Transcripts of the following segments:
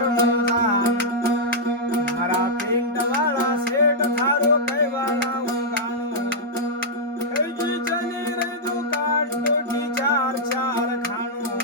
મારા પેન્ટ વાળા શેઠ થારો કઈ વાળા ઊંઘાણું થઈ ગઈ ચલી રહી દુકાન ટોટી ચાર ચાર ખાણું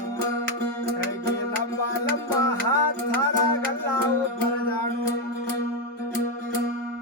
થઈ ગઈ લંબા લંબા હાથ થારા ગલ્લા ઉપર જાણું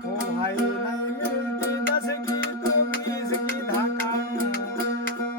ઓ ભાઈ નહીં મિલતી 10 की तो 20 की धाकाणुं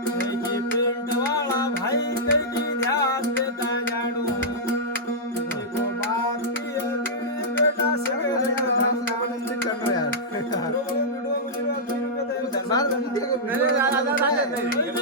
થઈ ગઈ પેન્ટ વાળા ભાઈ કઈ કી ધ્યાન દેતા જાણું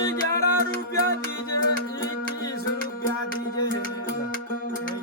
₹11 दीजिए 21 रुपया दीजिए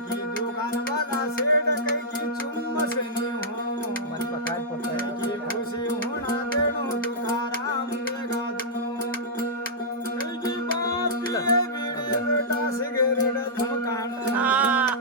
की दुकान वाला सेठ कई की चुम्मस नहीं हो मन पकाए पड़ता है की खुशी होना देनो तुकाराम देगा तू की बाप ये बीड़ी बेटा सिगरेट धमकाना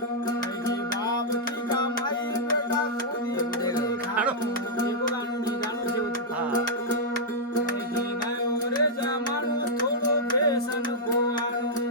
की बाप की कमाई बेटा खुदी खुदी खाड़ो एको गाणो नी गाणो છે હા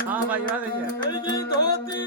हाँ भाई धोती